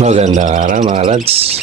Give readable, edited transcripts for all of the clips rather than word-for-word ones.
Magandang araw mga lods.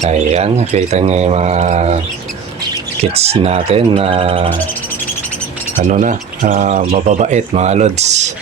Ayan, nakita niyo yung mga kids natin na mababait mga lods.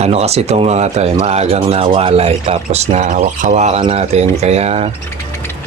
Ano kasi itong mga to, maagang nawalay tapos na hawak-hawakan natin kaya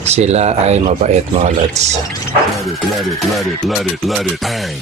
sila ay mabait mga lods. Let it, bang.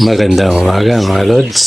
Magandang umaga mga lods.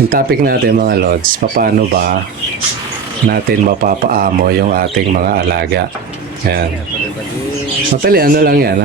Yung topic natin mga lods, paano ba natin mapapaamo yung ating mga alaga? Ayan. Matali, ano lang yan.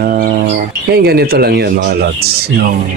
Ngayon ganito lang yan mga lods. Yung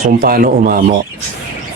kung paano umamo.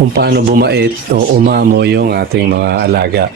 Kung paano bumait o umamo yung ating mga alaga.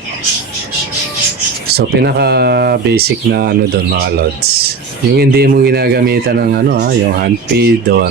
So pinaka basic na doon mga lods. Yung hindi mo ginagamitan ng yung hand feed o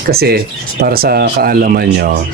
Kasi para sa kaalaman nyo,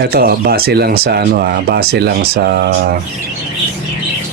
eto base lang sa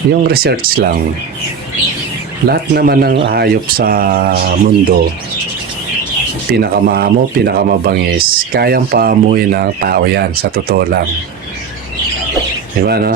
yung research lang. Lahat naman ng hayop sa mundo, pinakamamo, pinakamabangis, kayang paamuin ng tao yan, sa totoo lang. Diba no?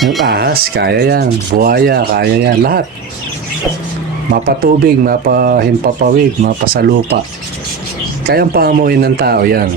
Yung ahas, kaya yan. Buhaya, kaya yan. Lahat. Mapatubig, mapahimpapawid, mapasalupa. Kayang paamuin ng tao yan.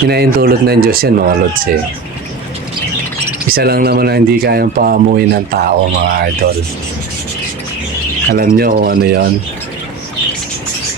Hinahintulot ng Diyos yan mga lods eh. Isa lang naman na hindi kayang paamuin ng tao mga idol. Alam nyo kung ano yan?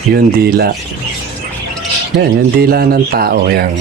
Yung dila. Yan, yung dila ng tao yan.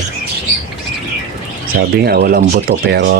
Sabi nga walang buto pero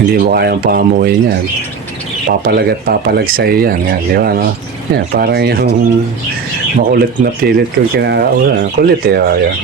hindi mo kayang paamuin yan. Papalag at papalag sa'yo yan. Yan, di ba, no? Yan, parang yung makulit na pilit kong kinakauna. Kulit eh, yan.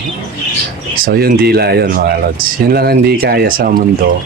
So, yung dila yun, mga lods. Yun lang hindi kaya sa mundo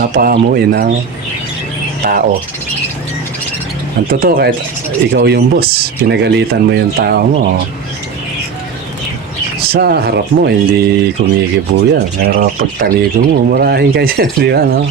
na paamuin ng tao. Ang totoo, kahit ikaw yung boss, pinagalitan mo yung tao mo. Sa harap mo, hindi kumikibo yan. Pero pag taligo mo, murahin ka yan, di ba, no?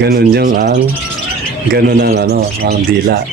Ganun yung ganun ang dila.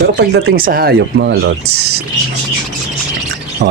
Pero pagdating sa hayop, mga lods,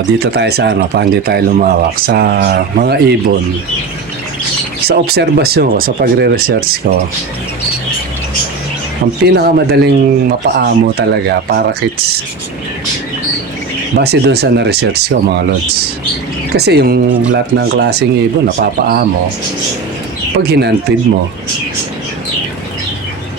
dito tayo sa pa hindi tayo lumawak sa mga ibon. Sa obserbasyon ko, sa pagre-research ko, ang pinakamadaling mapaamo talaga para kids. Base doon sa na-research ko, mga lods. Kasi yung lahat ng klaseng ibon napapaamo pag hinanpid mo.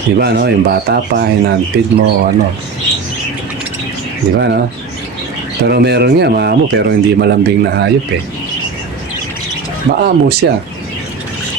Diba, no? Yung bata pa, hinanpid mo, Diba, no? Pero meron nga, maamo, pero hindi malambing na hayop, eh. Maamo siya.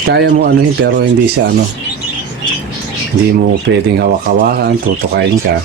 Kaya mo pero hindi siya, Hindi mo pwedeng hawak-hawakan, tutukain ka.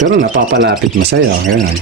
Pero napapalapit mo sa'yo, ganun.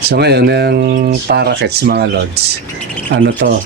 So ngayon, yung parakeets, mga lods, to?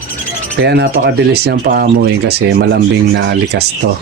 Kaya napakabilis niyang paamuin kasi malambing na likas to.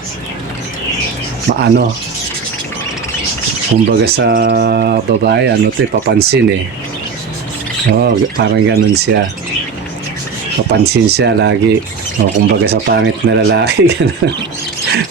Kumbaga sa babae, papansin eh. Parang ganun siya. Papansin siya lagi. Kumbaga sa pangit na lalaki, ganun.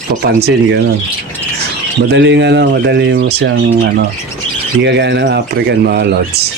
Papansin, ganun. Madali mo siyang, hindi kagaya ng African mga lods.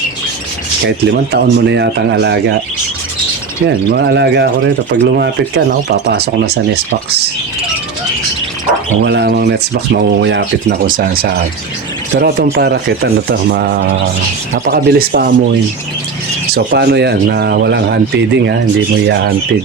Kahit 5 taon mo na yata ang alaga. Yan, mga alaga ko rito. Pag lumapit ka, papasok na sa nest box. Kung wala mang nest box, mamumuyapit na kung saan. Pero itong parakeet, napakabilis pa amuin. So, paano yan? Na walang hand feeding, hindi mo i-hand feed.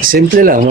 Simple lang,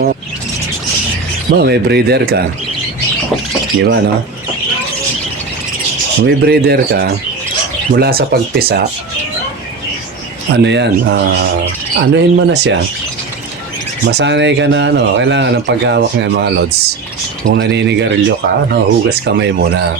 may breeder ka. Di ba, no? May breeder ka, mula sa pagpisa, anuhin mo na siya. Masanay ka na, kailangan ng paghawak ng mga lods. Kung naninigarilyo ka, hugas kamay muna.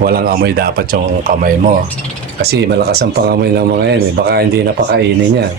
Walang amoy dapat yung kamay mo. Kasi malakas ang pangamoy ng mga yan, baka hindi napakainin yan.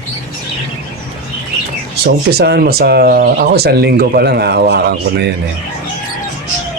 So, umpisahan mo ako 1 linggo pa lang, hahawakan ko na yan eh.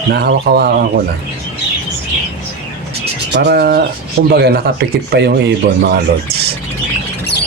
Nahawak-hawakan ko na. Para, kumbaga, nakapikit pa yung ibon, mga lods.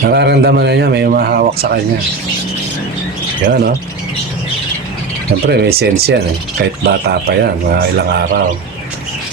Nararamdaman na niya, may mahawak sa kanya. Yan, no? Siyempre, may sense yan eh. Kahit bata pa yan, mga ilang araw.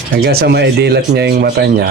Hanggang sa maidilat niya yung mata niya,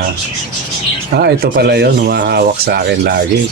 Ito pala yun, humahawak sa akin lagi.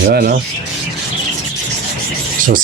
Yun, no? So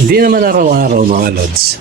hindi naman araw-araw mga lods.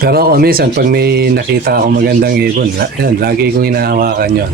Pero ako minsan, pag may nakita akong magandang ibon, yan, lagi kong hinahawakan yun.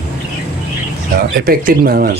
Effective naman.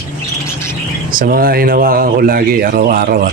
Sa mga hinawakan ko lagi, araw-araw,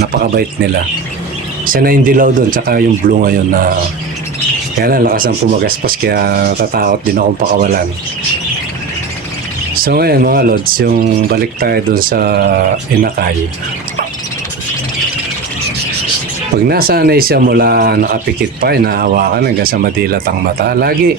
napakabait nila. Isa na yung dilaw doon, tsaka yung blue ngayon na kaya lang lakas ng pumagaspas, kaya tatakot din akong pakawalan. So ngayon mga lods, yung balik tayo doon sa inakay. Pag nasanay siya mula nakapikit pa, inahawakan hanggang sa madilat ang mata, lagi.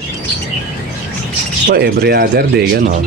Every other day, gano'n.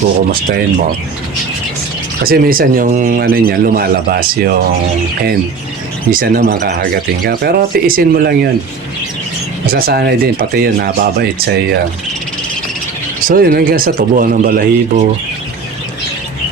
Kukumustahin mo. Kasi minsan yung niya, lumalabas yung hen. Minsan naman kakagating ka. Pero tiisin mo lang yun. Masasanay din, pati yun, nababait sa iya. So yun, hanggang sa tubo ng balahibo.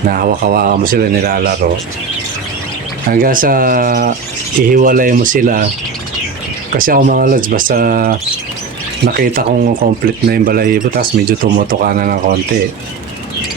Nahawak-hawakan mo sila, nilalaro. Hanggang sa ihiwalay mo sila. Kasi ako mga lods, basta nakita kong complete na yung balahibo, tapos medyo tumutuka na ng konti.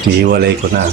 Ihiwalay ko na.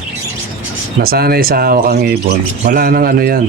Nasanay sa hawak ang ibon, wala nang yan.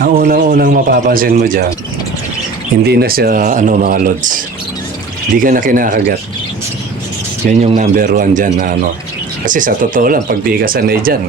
Ang unang-unang mapapansin mo dyan, hindi na siya mga lods. Hindi ka na kinakagat. Yan yung number 1 dyan na Kasi sa totoo lang, pag di ka sanay dyan,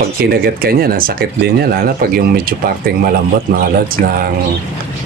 pag kinagat ka niya, sakit din niya, lalo pag yung medyo parteng malambot mga lods ng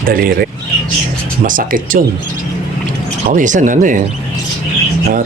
daliri. Masakit yun. Ako minsan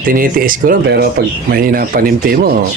tinitiis ko lang, pero pag mahina panimpi mo,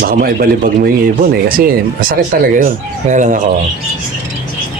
baka maibalibag mo yung ibon kasi masakit talaga yun. Kaya lang ako,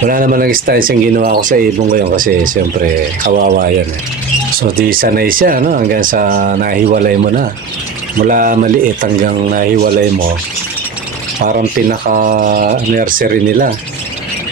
wala naman ng styles yung ginawa ko sa ibon ko yun kasi siyempre kawawa yan So di sanay siya hanggang sa nahiwalay mo na. Mula maliit hanggang nahiwalay mo, parang pinaka-nursery nila.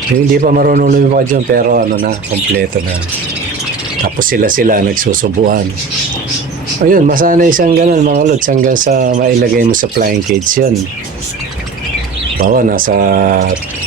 Yung hindi pa marunong lumipad dyan, pero kompleto na. Tapos sila nagsusubuan. Ayun, masanay siyang ganun mga lods hanggang sa mailagay mo sa flying cage yun. Bawa, nasa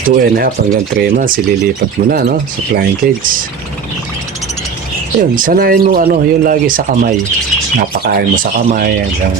2.5 hanggang 3 months, ililipat mo na sa flying cage. Ayun, sanayin mo yung lagi sa kamay. Napakain mo sa kamay hanggang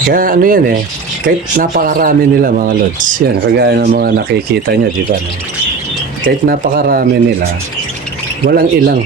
Kaya yan kahit napakarami nila mga lods. Yan, kagaya ng mga nakikita nyo, di ba? Kahit napakarami nila, walang ilang.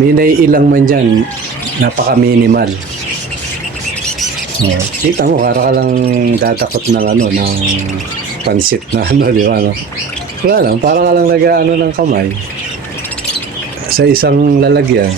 May naiilang man dyan, napaka-minimal. Kita mo, para ka lang datakot ng ng pansit na di ba? Wala lang, para ka lang ng kamay sa isang lalagyan.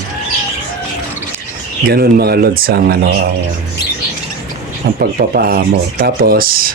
Ganun mga lods ang ang pagpapaamo. Tapos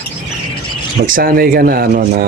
magsanay ka na na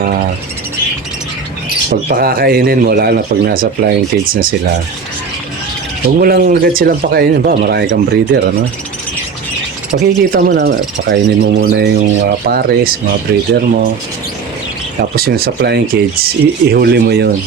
pagpakakainin mo, lalo na pag nasa flying cage na sila. Huwag mo lang agad silang pakainin ba, marami kang breeder pakikita mo na, pakainin mo muna yung pares, mga breeder mo. Tapos yung sa flying cage, ihuli mo yun.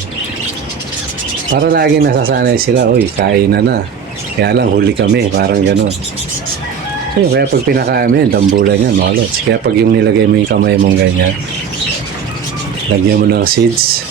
Para lagi nasasanay sila, kain na. Kaya lang huli kami, parang gano'n. Kaya pag pinakain mo yun, dambulan yan, mga lods. Kaya pag yung nilagay mo yung kamay mong ganyan, lagyan mo ng seeds,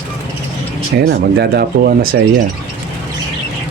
ayun na, magdadapuan na sa iya.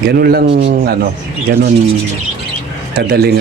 Ganun lang, ganun kadaling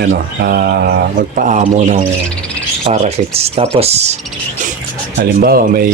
magpaamo ng parakeets. Tapos, halimbawa may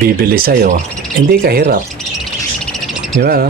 bibili sa'yo, hindi ka hirap. Di ba,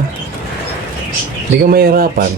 Hindi ka mahirapan.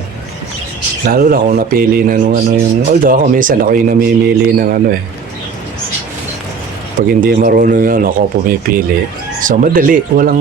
Lalo na kung napili na yung... Although ako minsan ako yung namimili ng Pag hindi marunong ako pumipili. So madali, walang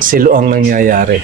siluang nangyayari.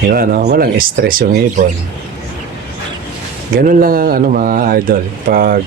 Diba, walang stress yung ibon. Ganun lang ang mga idol. Pag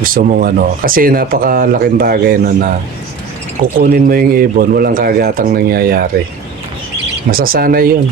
gusto mong kasi napakalaking bagay na kukunin mo yung ibon, walang kagatang nangyayari. Masasanay yun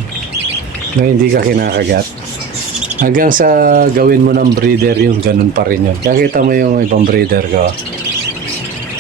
na hindi ka kinakagat. Hanggang sa gawin mo ng breeder yun, ganun pa rin yun. Kakita mo yung ibang breeder ko.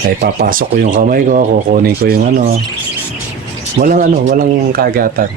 Ay papasok ko yung kamay ko, kukunin ko yung walang kagatan.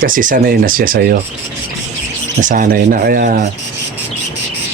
Kasi sanay na siya sa'yo. Nasanay na. Kaya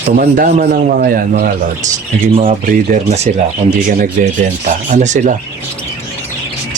tumanda man ang mga yan, mga lods. Naging mga breeder na sila. Kung di ka nagbebenta, sila?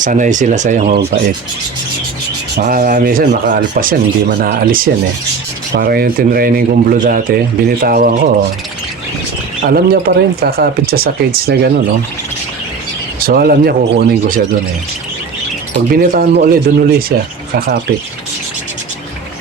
Sanay sila sa'yo, mabait. Minsan makaalpas yan, hindi man naalis yan eh. Parang yung tinraining kong blue dati, binitawan ko. Alam niya pa rin, kakapit siya sa cage na gano'n, no? So alam niya, kukunin ko siya doon eh. Pag binitawan mo ulit, doon ulit siya, kakapit.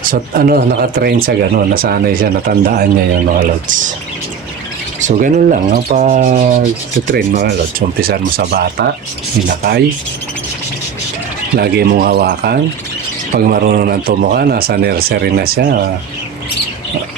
So nakatrain sa gano'n, nasanay siya, natandaan niya yung mga lods. So gano'n lang, ang pag-train mga lods, umpisan mo sa bata, hinakay, lagi mong hawakan. Pag marunong ng tumuka, nasa nursery na siya,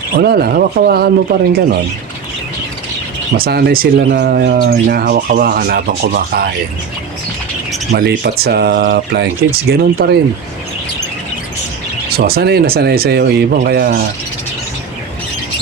wala lang, hawak-hawakan mo pa rin ganon. Masanay sila na hinahawak-hawakan habang kumakain. Malipat sa flying cage, ganon pa rin. So, sanay na sanay sa iyo ibon, kaya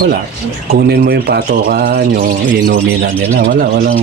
wala. Kunin mo yung patokan, yung inuminan nila. Walang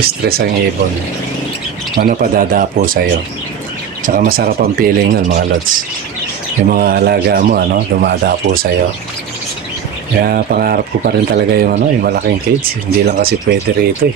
stress ang ibon. Pa dadapo sa iyo. Tsaka masarap ang feeling nun mga lods. Yung mga alaga mo, dumadapo sa'yo. Kaya pangarap ko pa rin talaga yung malaking cage. Hindi lang kasi pwede rito eh.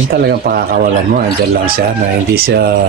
Yung talagang pakakawalan mo, andyan lang siya, na hindi siya,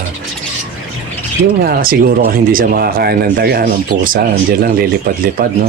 yung nakakasiguro ka hindi siya makakain ng daga, ng pusa, andyan lang, lilipad-lipad, no?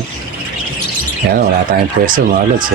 Kaya wala tayong pwesto mga lods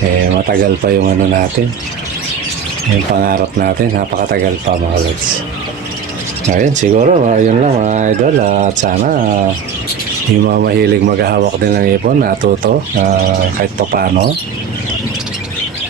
eh. Matagal pa yung natin. Yung pangarap natin, napakatagal pa mga lods. Ayun, siguro, yun lang mga idol. At sana, yung mga mahilig maghahawak din ng ibon, natuto, kahit pa paano.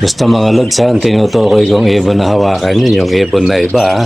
Basta mga lods, ang tinutukoy kong ibon na hawakan yun, yung ibon na iba,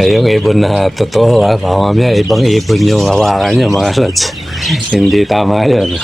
yung ibon na totoo, baka mamaya, ibang ibon yung hawakan nyo, mga lods. Hindi tama yun.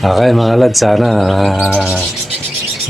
Okay, mga lods, sana,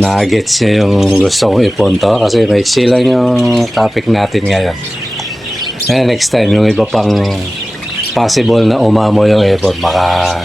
na-gets niya yung gusto kong ipunto kasi may lang yung topic natin ngayon. Next time, yung iba pang possible na umamo yung ibon, maka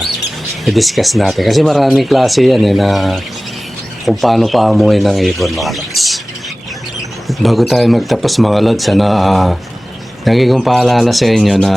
i-discuss natin. Kasi maraming klase yan na kung paano paamuin ng ibon mga lods. Bago tayo magtapos mga lods, lagi kong paalala sa inyo na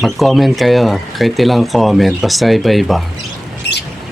mag-comment kayo. Kahit ilang comment, basta iba-iba.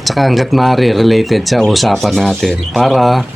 Tsaka hanggat maaari related sa usapan natin para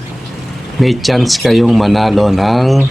may chance kayong manalo ng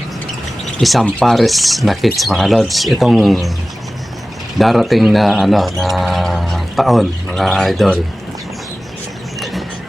isang pares na kits mga lods. Itong darating na na taon mga idol.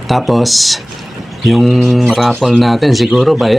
Tapos yung raffle natin siguro by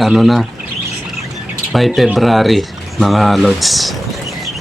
by February mga lods.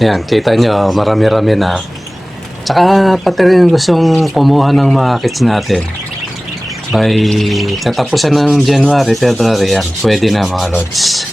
Ayan, kita nyo marami-rami na. Tsaka pati rin gustong kumuha ng mga kits natin. By katapusan ng January, February, yan. Pwede na mga lods.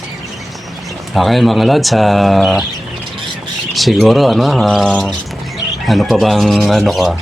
Okay mga lods, siguro ano pa bang ko?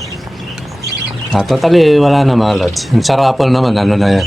Totally wala na mga lods. Yung sa raffle naman, na yan.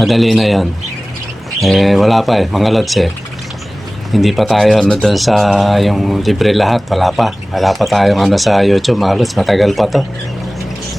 Madali na yan. Wala pa mga lods Hindi pa tayo doon sa yung libre lahat, wala pa tayong sa YouTube mga lods, matagal pa to.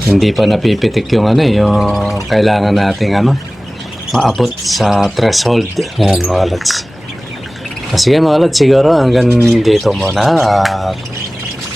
Hindi pa napipitik yung yung kailangan nating maabot sa threshold. Yan mga lods. Sige mga lods, siguro hanggang dito muna at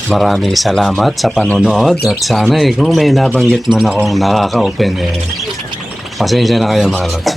maraming salamat sa panonood at sana kung may nabanggit man akong nakaka-open pasensya na kayo mga lods.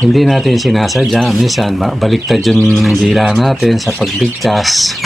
Hindi natin sinasadya. Minsan, baliktad yung dila natin sa pagbigkas.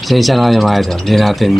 Pasensya na kayo mga idol. Hindi natin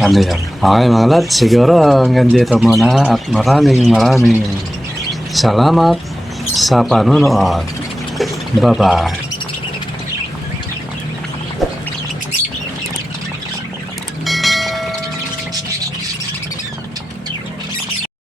yan. Okay mga lods, siguro hanggang dito muna at maraming salamat sa panonood. Bye-bye.